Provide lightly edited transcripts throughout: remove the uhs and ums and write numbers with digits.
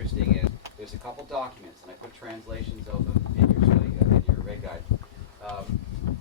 interesting is there's a couple documents, and I put translations of them in your study, in your red guide.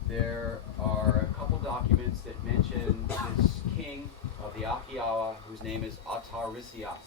There are a couple documents that mention this king of the Ahiawa, whose name is Atarisias.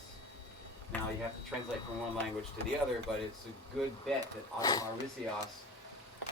Now you have to translate from one language to the other, but it's a good bet that Atarisias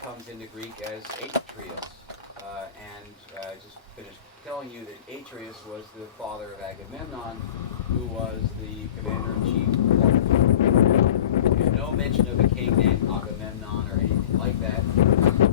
comes into Greek as Atreus. And I just finished telling you that Atreus was the father of Agamemnon, who was the commander-in-chief of There's no mention of a king named Agamemnon or anything like that,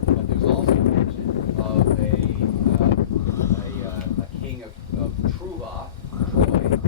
but there's also mention of a king of Truva, Troy,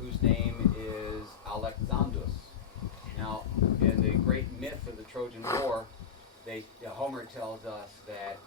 whose name is Alexandrus. Now, in the great myth of the Trojan War, Homer tells us that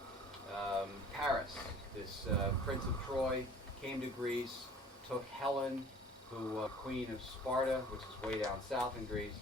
Paris, this prince of Troy, came to Greece, took Helen, who was queen of Sparta, which is way down south in Greece,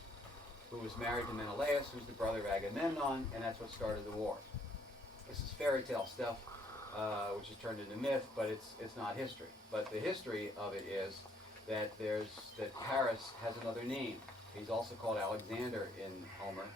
who was married to Menelaus, who's the brother of Agamemnon, and that's what started the war. This is fairy tale stuff, which is turned into myth, but it's not history. But the history of it is that Paris has another name. He's also called Alexander in Homer,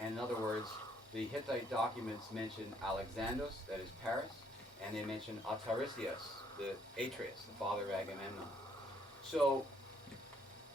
and in other words, the Hittite documents mention Alexandros, that is Paris, and they mention Atarisias, the Atreus, the father of Agamemnon. So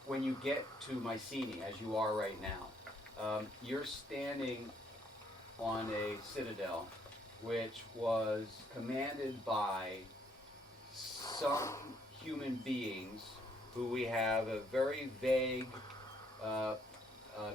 when you get to Mycenae, as you are right now, you're standing on a citadel which was commanded by some human beings who we have a very vague,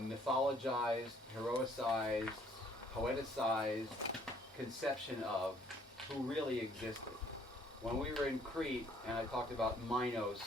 mythologized, heroicized, poeticized conception of who really existed. When we were in Crete, and I talked about Minos,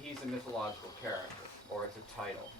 he's a mythological character, or it's a title.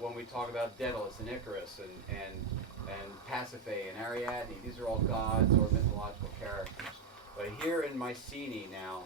When we talk about Daedalus and Icarus and Pasiphae and Ariadne, these are all gods or mythological characters. But here in Mycenae now,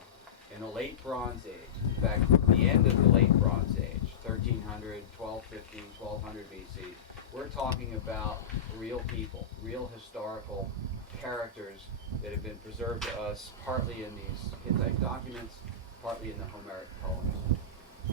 in the late Bronze Age, in fact, the end of the late Bronze Age, 1300, 1250, 1200 BC, we're talking about real people, real historical characters that have been preserved to us partly in these Hittite documents, partly in the Homeric poems.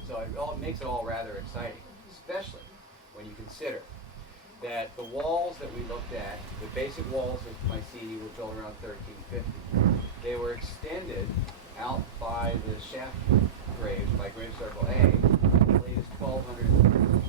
So it makes it all rather exciting, especially when you consider that the walls that we looked at, the basic walls of Mycenae were built around 1350. They were extended out by the shaft graves, by grave circle A, as late as 1200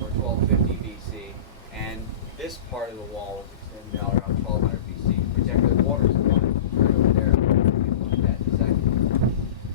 or 1250 BC, and this part of the wall was extended out around 1200 BC to protect the waters of right over there. We can look at that in a second.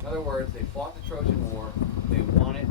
In other words, they fought the Trojan War, they won it,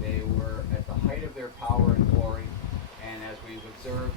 they were at the height of their power and glory, and as we've observed,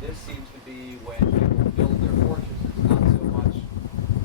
this seems to be when people build their fortresses, not so much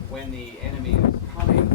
when the enemy is coming,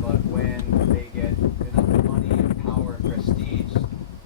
but when they get enough money and power and prestige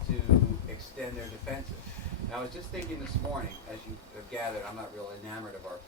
to extend their defenses. Now, I was just thinking this morning, as you have gathered, I'm not real enamored of our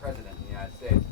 president in the United States.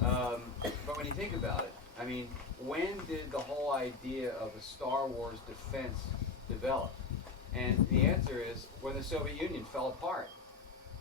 But when you think about it, I mean, when did the whole idea of a Star Wars defense develop? And the answer is when the Soviet Union fell apart.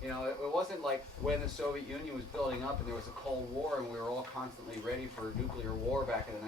You know, it wasn't like when the Soviet Union was building up and there was a Cold War and we were all constantly ready for nuclear war back in the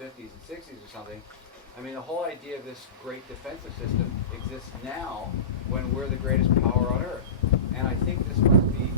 1950s and 60s or something. I mean, the whole idea of this great defensive system exists now when we're the greatest power on Earth. And I think this must be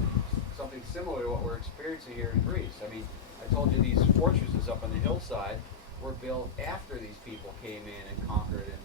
something similar to what we're experiencing here in Greece. I mean, I told you these fortresses up on the hillside were built after these people came in and conquered and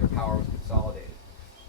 their power was consolidated.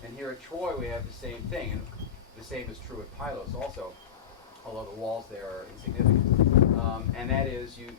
And here at Troy, we have the same thing, and the same is true at Pylos also, although the walls there are insignificant. And that is, you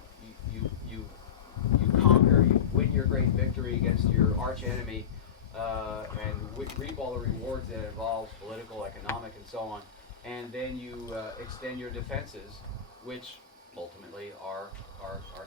conquer, you win your great victory against your arch enemy, and reap all the rewards that involves political, economic, and so on. And then you extend your defenses, which ultimately are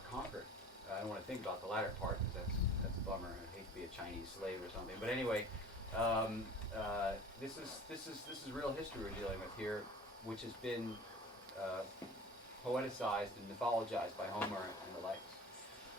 conquered. I don't want to think about the latter part because that's a bummer. I hate to be a Chinese slave or something. But anyway, this is real history we're dealing with here, which has been poeticized and mythologized by Homer and the likes.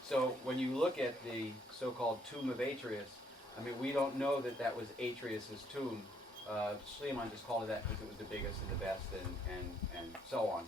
So when you look at the so-called tomb of Atreus, I mean, we don't know that that was Atreus's tomb. Schliemann just called it that because it was the biggest and the best and so on.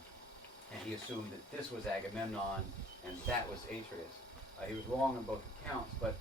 And he assumed that this was Agamemnon and that was Atreus. He was wrong on both accounts, but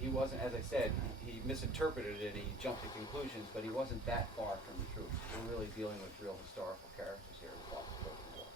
he wasn't, as I said, he misinterpreted it, he jumped to conclusions, but he wasn't that far from the truth. We're really dealing with real historical characters here who fought the Trojan War.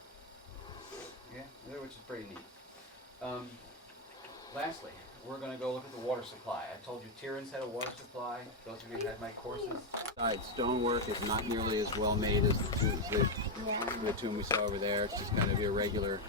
Yeah, which is pretty neat. Lastly, we're going to go look at the water supply. I told you Tiryns had a water supply. Those of you who had my courses. Stonework is not nearly as well made as the tomb we saw over there. It's just kind of irregular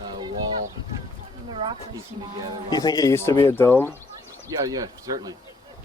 wall. The rocks are small. You think it used to be a dome? Yeah, certainly.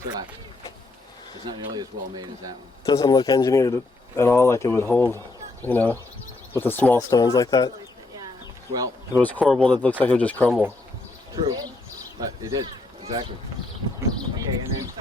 It's not nearly as well made as that one. Doesn't look engineered at all like it would hold, you know, with the small stones like that. Well, if it was corbelled, it looks like it would just crumble. True, but it did, exactly. Okay, and then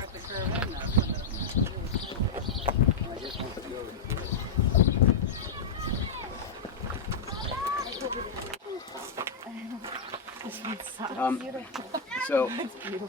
so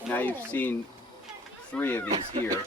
now you've seen 3 of these here.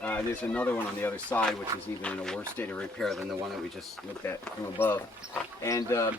There's another one on the other side, which is even in a worse state of repair than the one that we just looked at from above. And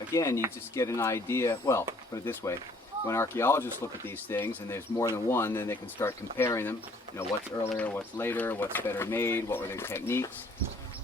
again, you just get an idea. Well, put it this way: when archaeologists look at these things, and there's more than one, then they can start comparing them. You know, what's earlier, what's later, what's better made, what were their techniques,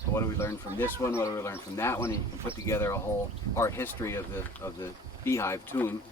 what do we learn from this one, what do we learn from that one, and you can put together a whole art history of the Beehive tomb.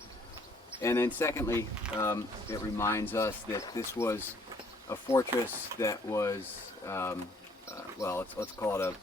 And then secondly, it reminds us that this was a fortress that was, well, let's call it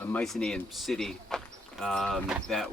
a Mycenaean city that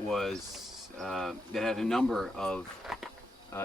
had a number of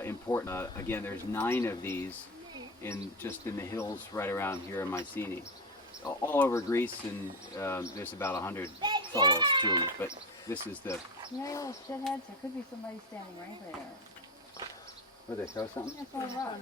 important. Again, there's 9 of these just in the hills right around here in Mycenae, all over Greece, and there's about 100 Tholos tombs. But this is the. You know, little shitheads. There could be somebody standing right there. Would they throw something? That's all right.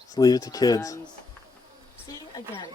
Just leave it to kids. See, again.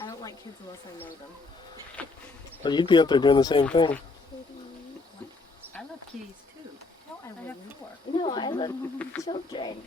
I don't like kids unless I know them. Well, you'd be up there doing the same thing. I love kitties too. No, I wouldn't. No, I love children.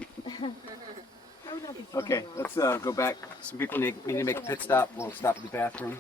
Okay, let's go back. Some people need to make a pit stop. We'll stop at the bathroom,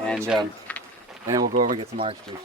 and then we'll go over and get some orange juice.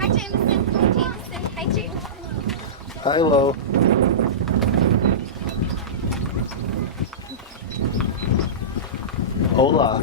Hi, Jameson. Hi, Jameson. Hi, Jameson. Hi, Lo. Hola.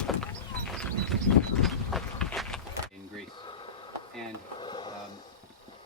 In Greece, and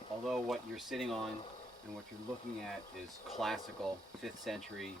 although what you're sitting on and what you're looking at is classical 5th century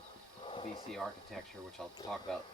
BC architecture, which I'll talk about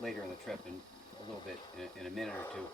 later in the trip in a little bit, in a minute or two.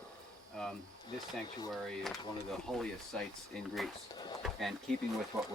This sanctuary is one of the holiest sites in Greece, and keeping with what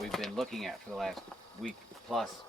we've been looking at for the last week plus,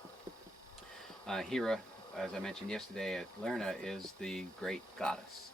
Hera, as I mentioned yesterday at Lerna, is the great goddess,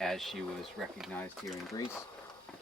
as she was recognized here in Greece,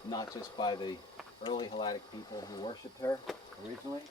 not just by the early Helladic people who worshipped her originally,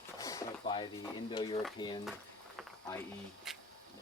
but by the Indo-European, i.e.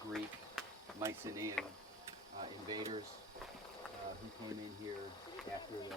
Greek, Mycenaean invaders who came in here after the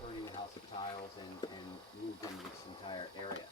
Persian House of Tiles and moved into this entire area.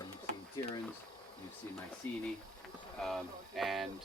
You've seen Tiryns, you've seen Mycenae, and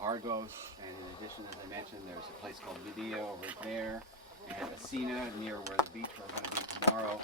Argos, and in addition, as I mentioned, there's a place called Lydia over there, and Asina near where the beach we're going to be tomorrow.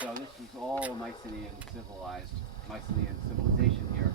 So this was all a Mycenaean civilization here,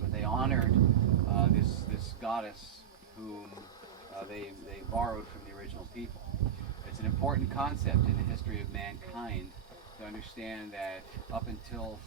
but they honored this goddess whom they borrowed from the original people. It's an important concept in the history of mankind to understand that up until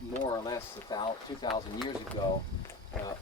more or less about 2,000 years ago,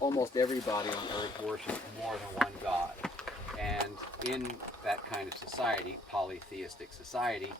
almost everybody on earth worshipped more than one god. And in that kind of society, polytheistic society,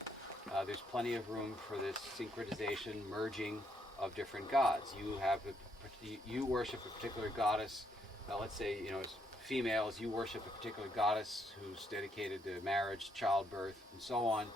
there's plenty of room for this syncretization, merging of different gods. You worship a particular goddess. Let's say, as females, you worship a particular goddess who's dedicated to marriage, childbirth, and so on.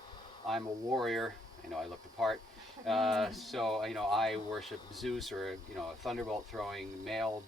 I'm a warrior. I know I look the part. So I worship Zeus, or a thunderbolt throwing male,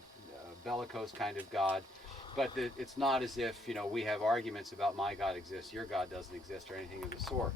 bellicose kind of god. But it's not as if we have arguments about my God exists, your God doesn't exist, or anything of the sort.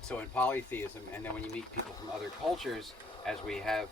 So in polytheism, and then when you meet people from other cultures, as we have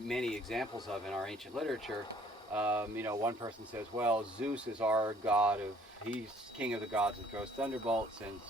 many examples of in our ancient literature, one person says, well, Zeus is our god he's king of the gods and throws thunderbolts, and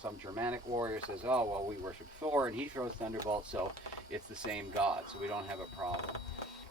some Germanic warrior says, oh, well, we worship Thor and he throws thunderbolts, so it's the same god, so we don't have a problem.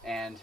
And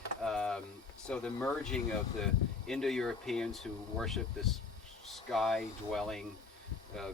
so the merging of the Indo-Europeans who worship this sky-dwelling,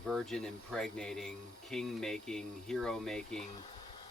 virgin impregnating, king-making, hero-making,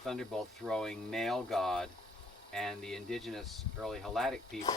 thunderbolt-throwing male god, and the indigenous early Helladic people,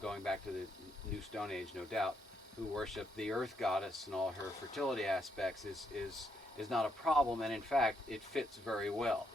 going back to the New Stone Age, no doubt, who worship the earth goddess and all her fertility aspects is not a problem, and in fact, it fits very well.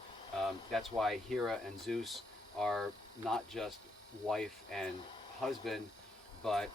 That's why Hera and Zeus are not just wife and husband, but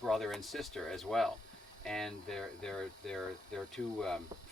brother and sister as well. And they're two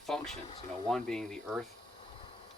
functions. One being the earth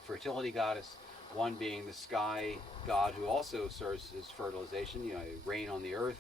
fertility goddess, one being the sky god who also serves as fertilization. Rain on the earth.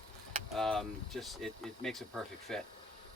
It makes a perfect fit.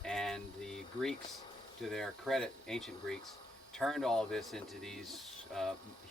And the Greeks, to their credit, ancient Greeks, turned all of this into these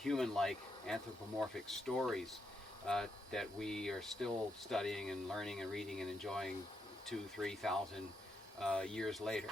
human-like anthropomorphic stories that we are still studying and learning and reading and enjoying 2,000-3,000 years later.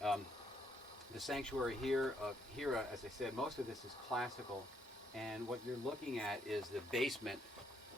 The sanctuary here of Hera, as I said, most of this is classical, and what you're looking at is the basement,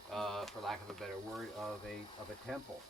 for lack of a better word, of a temple.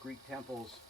Greek temples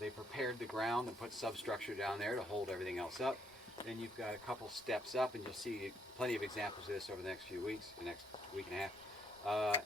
they prepared the ground and put substructure down there to hold everything else up. Then you've got a couple steps up, and you'll see plenty of examples of this over the next few weeks, the next week and a half.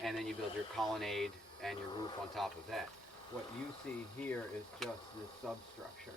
And then you build your colonnade and your roof on top of that. What you see here is just the substructure.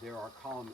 There are column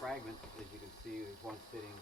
fragments, as you can see. There's one sitting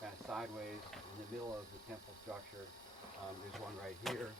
kind of sideways in the middle of the temple structure. There's one right here.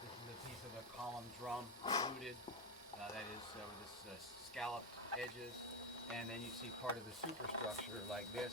This is a piece of a column drum, fluted. That is with this scalloped edges, and then you see part of the superstructure like this.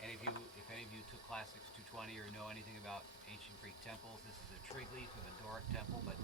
And if any of you took Classics 220 or know anything about ancient Greek temples, this is a triglyph of a Doric temple, but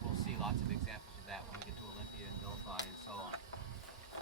we'll see lots of examples of that when we get to Olympia and Delphi and so on.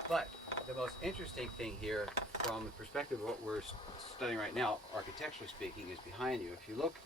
But the most interesting thing here, from the perspective of what we're studying right now, architecturally speaking, is behind you. If you look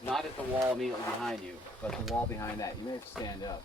not at the wall immediately behind you, but the wall behind that, you may have to stand up,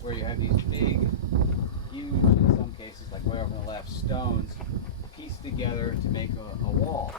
where you have these big, huge, in some cases, like way over on the left, stones pieced together to make a wall.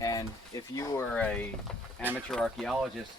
And if you were a amateur archaeologist,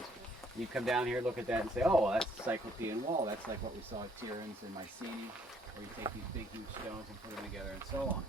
you'd come down here, look at that, and say, oh, well, that's the Cyclopean wall. That's like what we saw at Tiryns and Mycenae, where you take these big, huge stones and put them together and so on.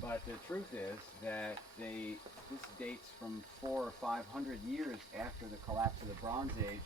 But the truth is that this dates from 400 or 500 years after the collapse of the Bronze Age,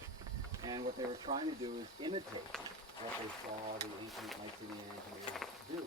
and what they were trying to do is imitate what they saw the ancient Mycenaean engineers do.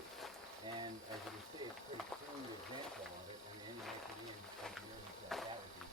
And as you can see, it's a pretty crude example of it, and any Mycenaean engineer who's like that would be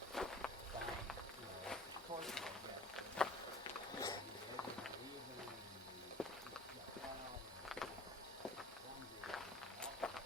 found, of course, like that. The edges are uneven, and the flat, and clumsy, and all that.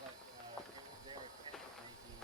But it was their attempt at making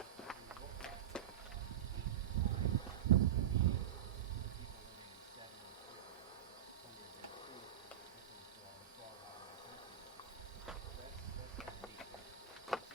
look at people living in 7 and 600 BC.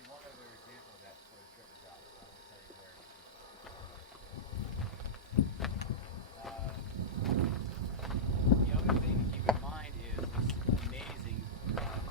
One other example of that before the trip is out, so I won't tell you where. The other thing to keep in mind is this amazing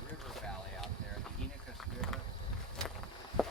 river valley out there, the Inachus River. The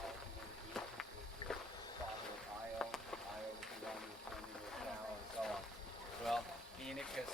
Inachus was the father of Io. Io was the one who was running the canal and so on. Well, the Inachus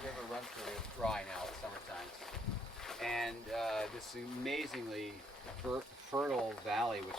River runs through it. It's dry now, it's summertime. And this amazingly fertile valley, which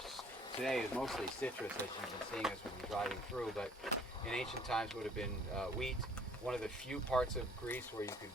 today is mostly citrus, as you've been seeing as we've been driving through, but in ancient times would have been wheat. One of the few parts of Greece where you could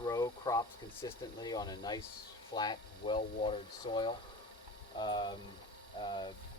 grow crops consistently on a nice, flat, well-watered soil.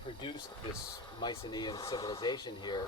Produced this Mycenaean civilization here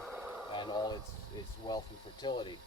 and all its wealth and fertility.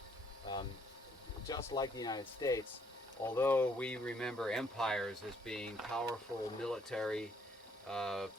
Just like the United States, although we remember empires as being powerful military,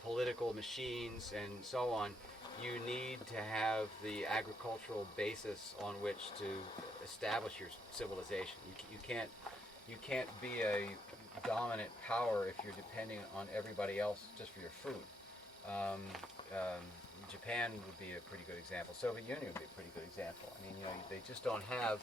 political machines and so on, you need to have the agricultural basis on which to establish your civilization. You can't be a dominant power if you're depending on everybody else just for your food. Japan would be a pretty good example. Soviet Union would be a pretty good example. I mean, they just don't have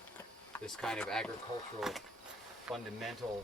this kind of agricultural fundamental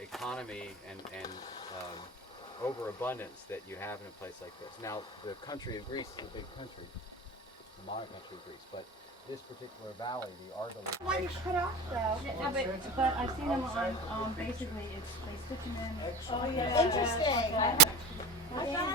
economy and overabundance that you have in a place like this. Now, the country of Greece is a big country, the modern country of Greece, but this particular valley, the Argo. Why you cut off though? But I've seen them on basically they stitch them in. Oh yeah. Interesting. I thought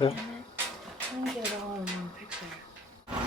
Yeah. I'm gonna get it all in one picture. I'm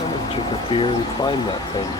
gonna drink a beer and climb that thing.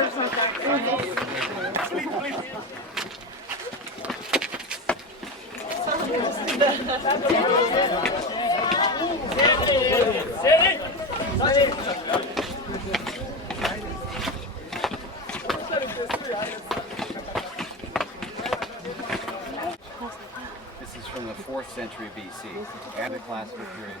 century BC, and the classical period.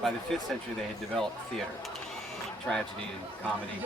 By the 5th century, they had developed theater, tragedy and comedy,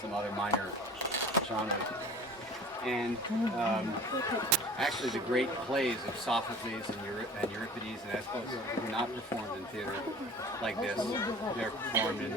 some other minor genres. And actually the great plays of Sophocles and Euripides and Aeschylus were not performed in theater like this. They're performed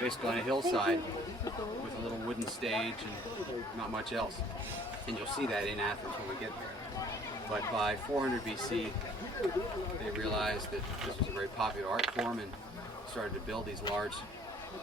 basically on a hillside with a little wooden stage and not much else. And you'll see that in Athens when we get there. But by 400 BC, they realized that this was a very popular art form and started to build these large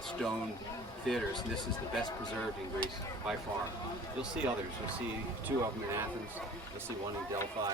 stone theaters. And this is the best preserved in Greece by far. You'll see others. You'll see 2 of them in Athens. You'll see one in Delphi.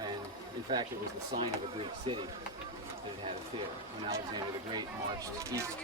And in fact, it was the sign of a Greek city that it had a theater. When Alexander the Great marched east,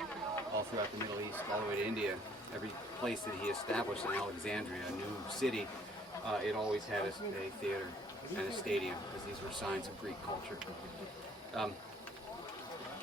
all throughout the Middle East, all the way to India, every place that he established in Alexandria, a new city, it always had a theater and a stadium, because these were signs of Greek culture.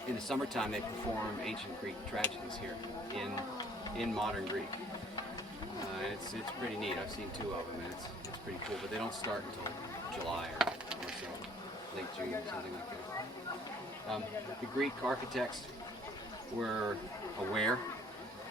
In the summertime, they perform ancient Greek tragedies here in modern Greek. And it's pretty neat. I've seen 2 of them, and it's pretty cool. But they don't start until July or so, late June, something like that. The Greek architects were aware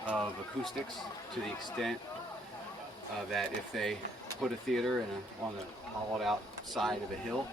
of acoustics to the extent that if they put a theater on the hollowed out side of a hill,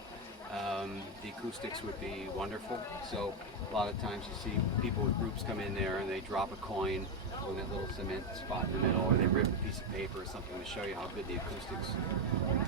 the acoustics would be wonderful. So a lot of times you see people with groups come in there and they drop a coin on that little cement spot in the middle, or they rip a piece of paper or something to show you how good the acoustics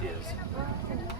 is.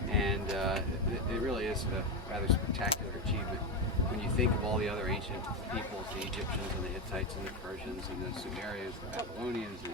And it really is a rather spectacular achievement when you think of all the other ancient peoples, the Egyptians and the Hittites and the Persians and the Sumerians, the Babylonians, and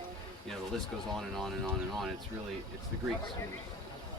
the list goes on and on and on and on. It's the Greeks who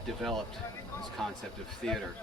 developed this concept of theater,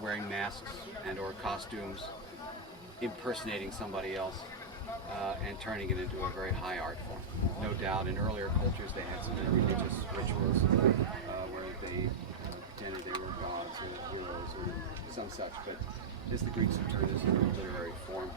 wearing masks and or costumes, impersonating somebody else, and turning it into a very high art form. No doubt in earlier cultures they had some religious rituals where they pretended they were gods or heroes or some such, but the Greeks have turned this into a literary form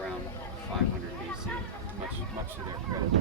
around 500 BC, much to their credit.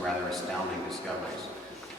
Rather astounding discoveries.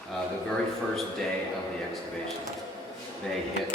The very first day of the excavation, they hit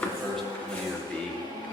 the first E or B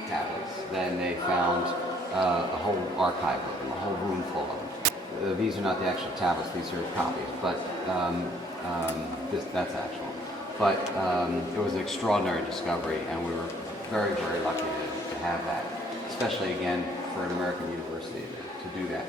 tablets. Then they found a whole archive of them, a whole room full of them. These are not the actual tablets; these are copies, but that's actual. But it was an extraordinary discovery, and we were very, very lucky to have that, especially again for an American university to do that.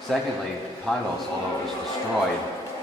Secondly, Pylos, although it was destroyed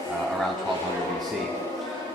around 1200 BC,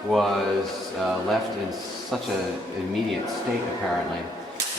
was left in such an immediate state, apparently,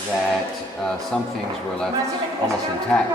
that some things were left almost intact.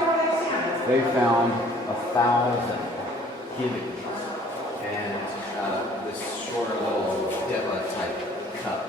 They found 1,000 helices and this shorter little Deva-type cup.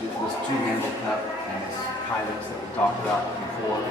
This 2-handled cup and this Kylix that we talked about before.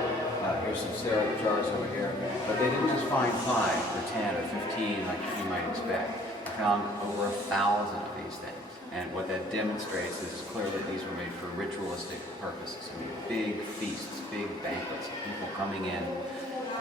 Here's some ceramic jars over here. But they didn't just find 5 or 10 or 15 like you might expect. They found over 1,000 of these things. And what that demonstrates is clearly that these were made for ritualistic purposes. I mean, big feasts, big banquets, people coming in,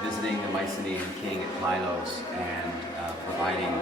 visiting the Mycenaean king at Pylos and providing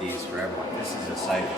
these for everyone. This is a site of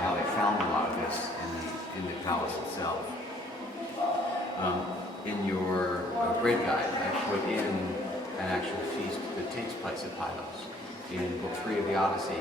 how they found a lot of this in the palace itself. in your grid guide, I put in an actual feast that takes place at Pylos. In Book 3 of the Odyssey,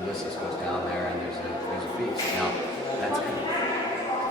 Ulysses goes down there and there's a feast. Now, that's good.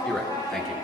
You're right, thank you.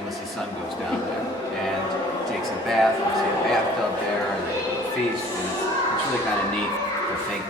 Ulysses' son goes down there and takes a bath. You see a bathtub there and they have a feast. And it's really kind of neat to think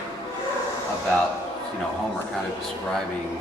about, Homer kind of describing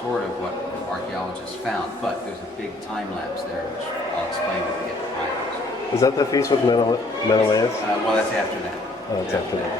sort of what archaeologists found. But there's a big time lapse there, which I'll explain when we get to Pylos. Is that the feast with Menelaus? Well, that's after that. Oh, it's after that.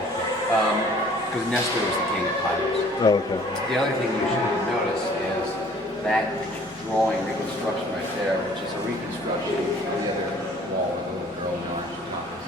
Because Nestor was the king of Pylos. Oh, okay. The other thing you should notice is that drawing reconstruction right there, which is a reconstruction of the other wall of the little girl in orange Thomas.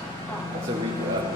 That's a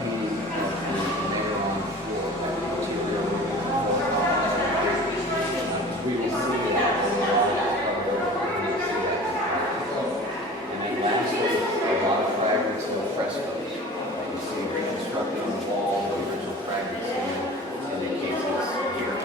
painting of the mayor on the floor. We will see that. And then lastly, a lot of fragments of the frescoes that you see reconstructed on the wall, the original fragments in the cases here.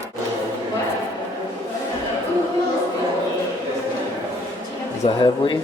Is that heavily?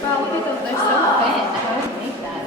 Wow, look at those. They're so thin. How did you make that?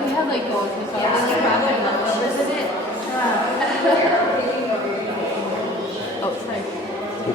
They have like gold numbers in it. Oh, sorry.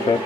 Okay.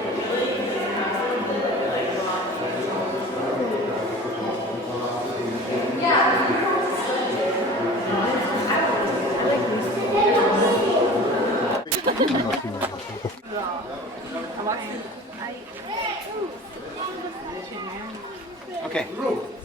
Okay,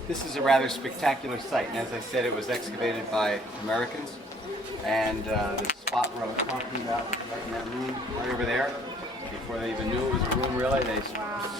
this is a rather spectacular site, and as I said, it was excavated by Americans, and the spot where I was talking about, right in that room, right over there, before they even knew it was a room really, they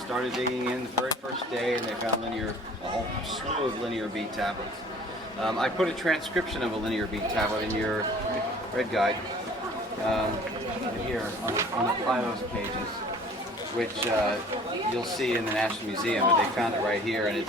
started digging in the very first day, and they found a whole slew of linear bead tablets. I put a transcription of a linear bead tablet in your red guide, here on the Pylos pages, which you'll see in the National Museum, but they found it right here, and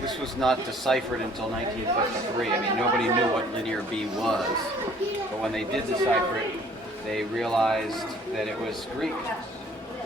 this was not deciphered until 1953. I mean, nobody knew what linear B was, but when they did decipher it, they realized that it was Greek,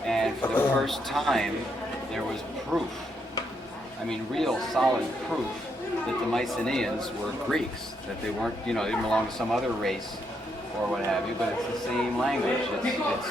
and for the first time, there was proof. I mean, real solid proof that the Mycenaeans were Greeks, that they weren't, they didn't belong to some other race or what have you, but it's the same language. It's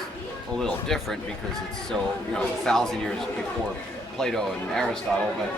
a little different because it's so, it's 1,000 years before Plato and Aristotle, but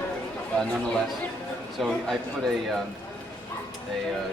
nonetheless. So I put a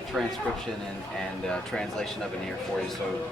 transcription and translation of it here for you, so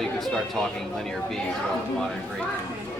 you can start talking linear B as well as modern Greek.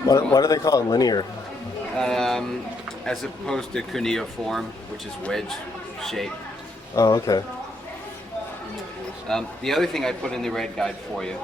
Why do they call it linear? As opposed to cuneiform, which is wedge shape. Oh, okay. The other thing I put in the red guide for you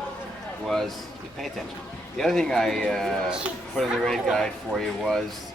was, pay attention. The other thing I put in the red guide for you was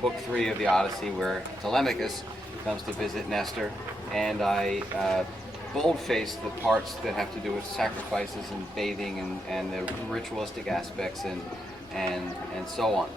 Book 3 of the Odyssey, where Telemachus comes to visit Nestor, and I bold-faced the parts that have to do with sacrifices and bathing and the ritualistic aspects and so on.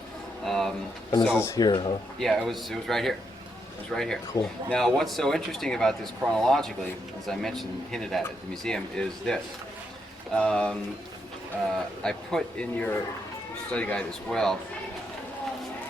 And this is here, huh? Yeah, it was right here. It was right here. Cool. Now, what's so interesting about this chronologically, as I mentioned, hinted at the museum, is this. I put in your study guide as well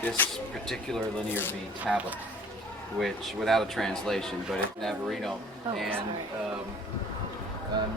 this particular linear B tablet, which, without a translation, but it's Navarino, and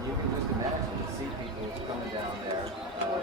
you can just imagine and see people coming down there.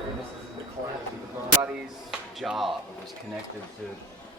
And this is the collapse. Everybody's job was connected to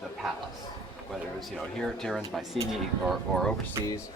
the palace, whether it was here at Tiryns, Mycenae, or overseas,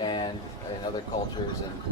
and in other cultures, and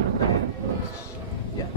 yeah,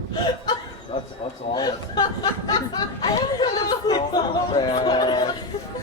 that's all.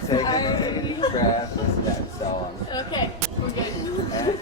Take a deep breath, listen and so on. Okay, we're good.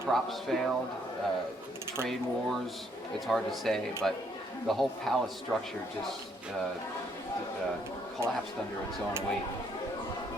Crops failed, trade wars, it's hard to say, but the whole palace structure just collapsed under its own weight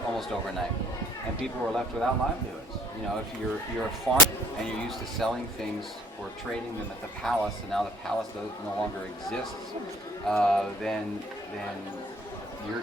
almost overnight. And people were left without livelihoods. If you're a farmer and you're used to selling things or trading them at the palace, and now the palace no longer exists, then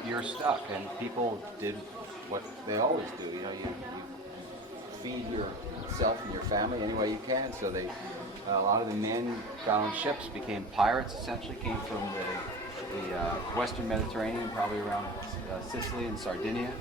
you're stuck. And people did what they always do. You feed yourself and your family any way you can. So they, a lot of the men got on ships, became pirates. Essentially, came from the Western Mediterranean, probably around Sicily and Sardinia,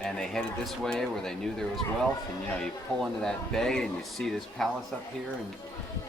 and they headed this way where they knew there was wealth. And you pull into that bay and you see this palace up here, and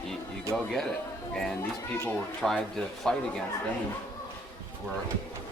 you go get it. And these people tried to fight against them and were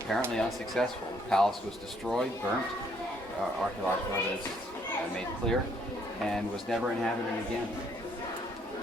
apparently unsuccessful. The palace was destroyed, burnt, archaeological evidence made clear, and was never inhabited again.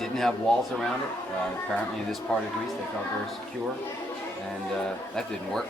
Didn't have walls around it. Apparently in this part of Greece they felt very secure, and that didn't work.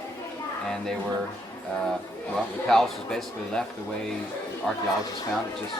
And they were, the palace was basically left the way archaeologists found it just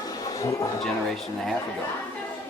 a generation and a half ago.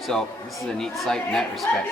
So this is a neat site in that respect.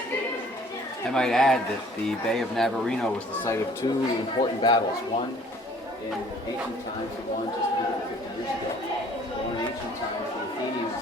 I might add that the Bay of Navarino was the site of two important battles. One in ancient times and one just about 50 years ago. One in ancient times, the Athenians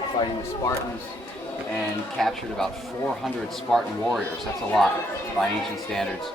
were fighting the Spartans and captured about 400 Spartan warriors. That's a lot by ancient standards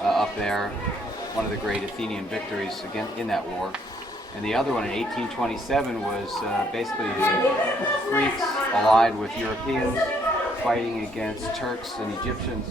up there. One of the great Athenian victories again in that war. And the other one in 1827 was basically the Greeks allied with Europeans fighting against Turks and Egyptians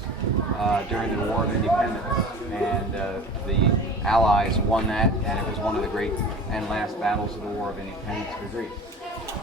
during the War of Independence. And the Allies won that, and it was one of the great and last battles of the War of Independence for Greece.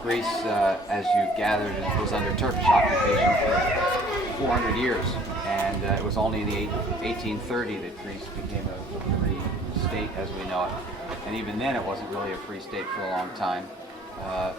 Greece, as you gathered, was under Turkish occupation for 400 years. And it was only in the 1830 that Greece became a free state as we know it. And even then, it wasn't really a free state for a long time.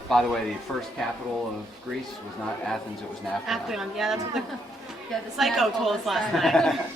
By the way, the first capital of Greece was not Athens, it was Nafplion. Nafplion, yeah, that's what The Psycho told us last night.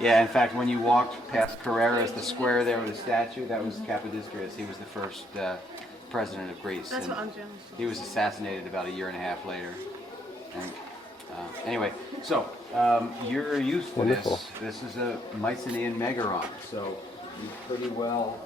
Yeah, in fact, when you walked past Carrara's, the square there with the statue, that was Capodistrias. He was the first president of Greece. That's and what I'm doing. he was assassinated about a year and a half later. And, anyway, so you're used to Wonderful. this. This is a Mycenaean megaron, so you pretty well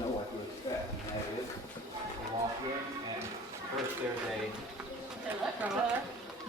know what to expect. And that is, you walk in, and first there's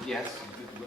yes,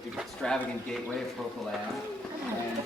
the extravagant gateway of Procolaia, and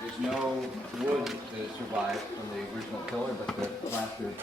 there's no wood that survived from the original pillar, but the plastered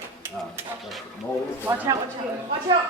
mold. Watch out, watch out, watch out!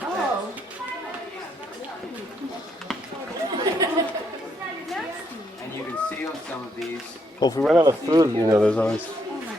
Oh. And you can see on some of these, Well, if we run out of food, there's always.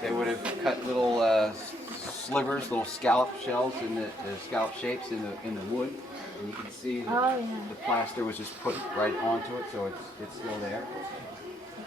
they would have cut little slivers, little scallop shells in the scallop shapes in the wood, and you can see the plaster was just put right onto it, so it's still there.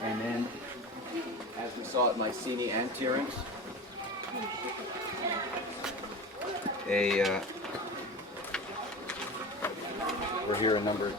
And then, as we saw at Mycenae and Tiryns, we're here in number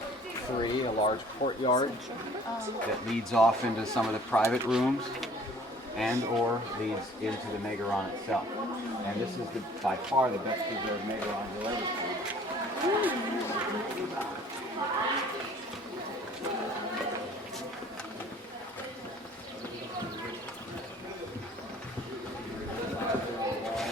3, a large courtyard that leads off into some of the private rooms and or leads into the Megaron itself. And this is by far the best preserved Megaron you'll ever see.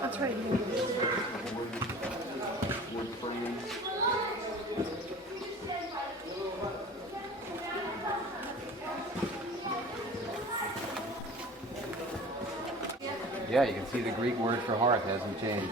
That's right here. Wood framing. Yeah, you can see the Greek word for hearth hasn't changed.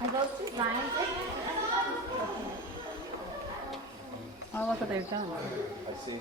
Are those two lines? Oh, look what they've done. I see.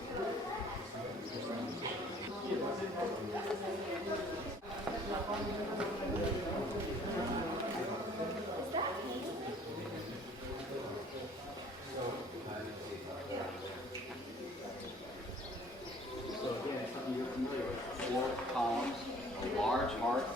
So again, it's something you're familiar with. 4 columns, a large hearth,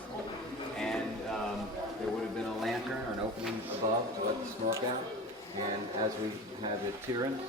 and there would have been a lantern or an opening above to let the smoke out. And as we have at Tiryns,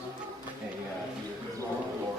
a throne or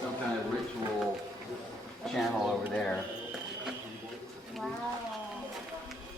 some kind of ritual channel over there. Wow.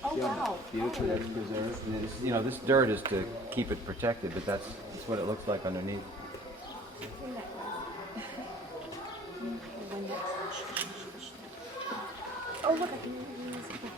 Oh, See how wow. beautifully that's preserved? And it's, this dirt is to keep it protected, but that's what it looks like underneath. Oh, look at these.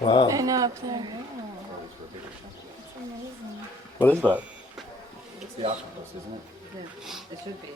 Wow. I know up there. What is that? It's the octopus, isn't it? Yeah, it should be.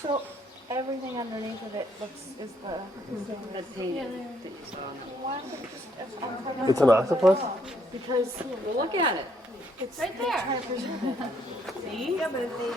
So everything underneath of it is the. That paint that you saw. Why is it just uncovered? It's an octopus? Because, well, look at it. It's right there. See? Yeah, but if they use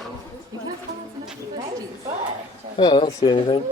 You can't tell it's an octopus. Oh, I don't see anything.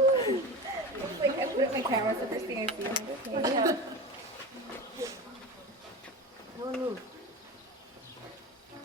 Like I put it in my camera, it's the first thing I see. Yeah. No one move.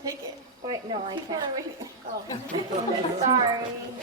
Take it. Wait, no, I People can't. are waiting. Sorry.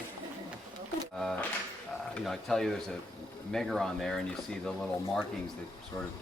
You know, I tell you there's a megaron there, and you see the little markings that sort of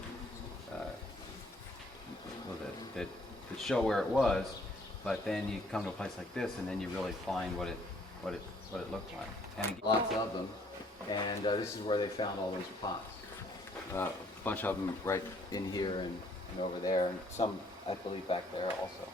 well, that show where it was. But then you come to a place like this, and then you really find what it looked like. And again, lots of them. And this is where they found all these pots. A bunch of them right in here and over there, and some I believe back there also.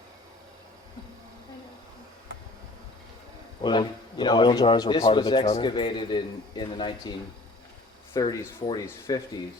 Oil, You know, oil I mean, jars were this part of was the counter. excavated in the 1930s, 40s, 50s.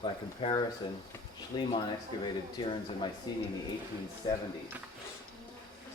By comparison, Schliemann excavated Tiryns and Mycenae in the 1870s.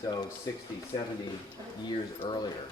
So 60, 70 years earlier.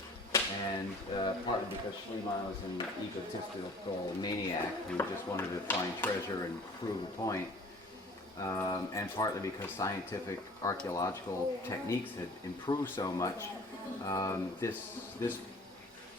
And partly because Schliemann was an egotistical maniac who just wanted to find treasure and prove a point. And partly because scientific archaeological techniques had improved so much, this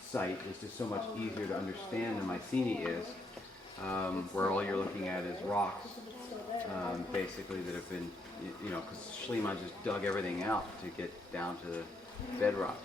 site is just so much easier to understand than Mycenae is, where all you're looking at is rocks, basically, that have been, you know, because Schliemann just dug everything out to get down to the bedrock.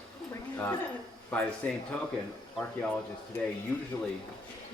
By the same token, archaeologists today usually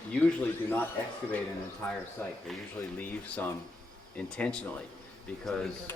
do not excavate an entire site. They usually leave some intentionally because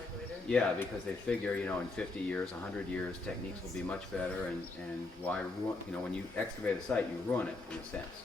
they figure, you know, in 50 years, 100 years, techniques will be much better, and why ruin, you know, when you excavate a site, you ruin it in a sense.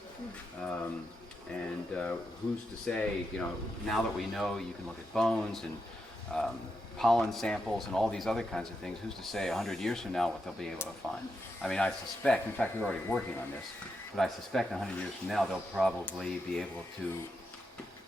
Who's to say, you know, now that we know you can look at bones and pollen samples and all these other kinds of things, who's to say 100 years from now what they'll be able to find? I mean, I suspect, in fact, we're already working on this, but I suspect 100 years from now they'll probably be able to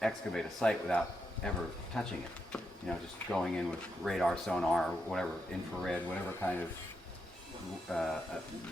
excavate a site without ever touching it. You know, just going in with radar, sonar, or whatever, infrared, whatever kind of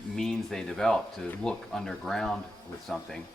means they develop to look underground with something,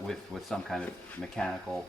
with some kind of mechanical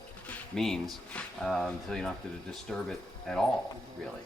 means, so you don't have to disturb it at all, really.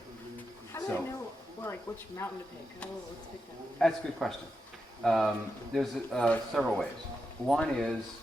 How do I know, well, like which mountain to pick? Oh, let's pick that one. That's a good question. There's several ways. One is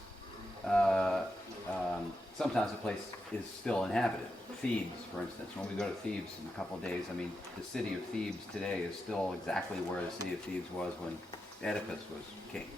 sometimes a place is still inhabited. Thebes, for instance. When we go to Thebes in a couple of days, I mean, the city of Thebes today is still exactly where the city of Thebes was when Oedipus was king.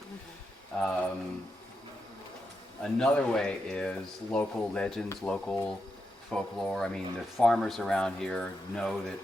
Another way is local legends, local folklore. I mean, the farmers around here know that,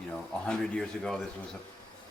you know, 100 years ago this was a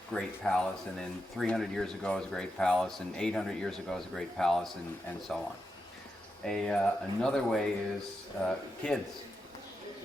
great palace, and then 300 years ago was a great palace, and 800 years ago was a great palace, and so on. Another way is kids.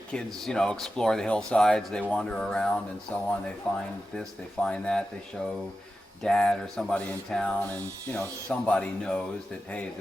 Kids, you know, explore the hillsides, they wander around and so on, they find this, they find that, they show dad or somebody in town, and, you know, somebody knows that, hey,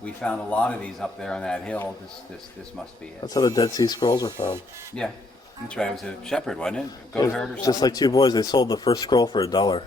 we found a lot of these up there on that hill, this must be it. That's how the Dead Sea Scrolls were found. Yeah, that's right, it was a shepherd, wasn't it? Goat herd or something? Just like two boys, they sold the first scroll for $1.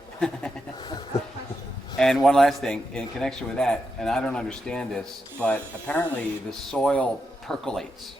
And one last thing, in connection with that, and I don't understand this, but apparently the soil percolates.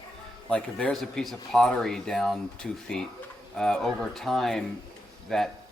Like if there's a piece of pottery down 2 feet, over time that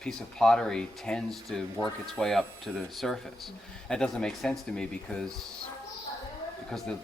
piece of pottery tends to work its way up to the surface. That doesn't make sense to me because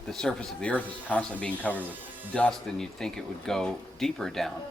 the surface of the earth is constantly being covered with dust, and you'd think it would go deeper down.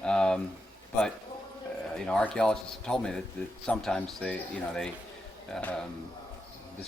But you know, archaeologists have told me that sometimes this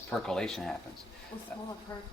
percolation happens. What's called a percolate?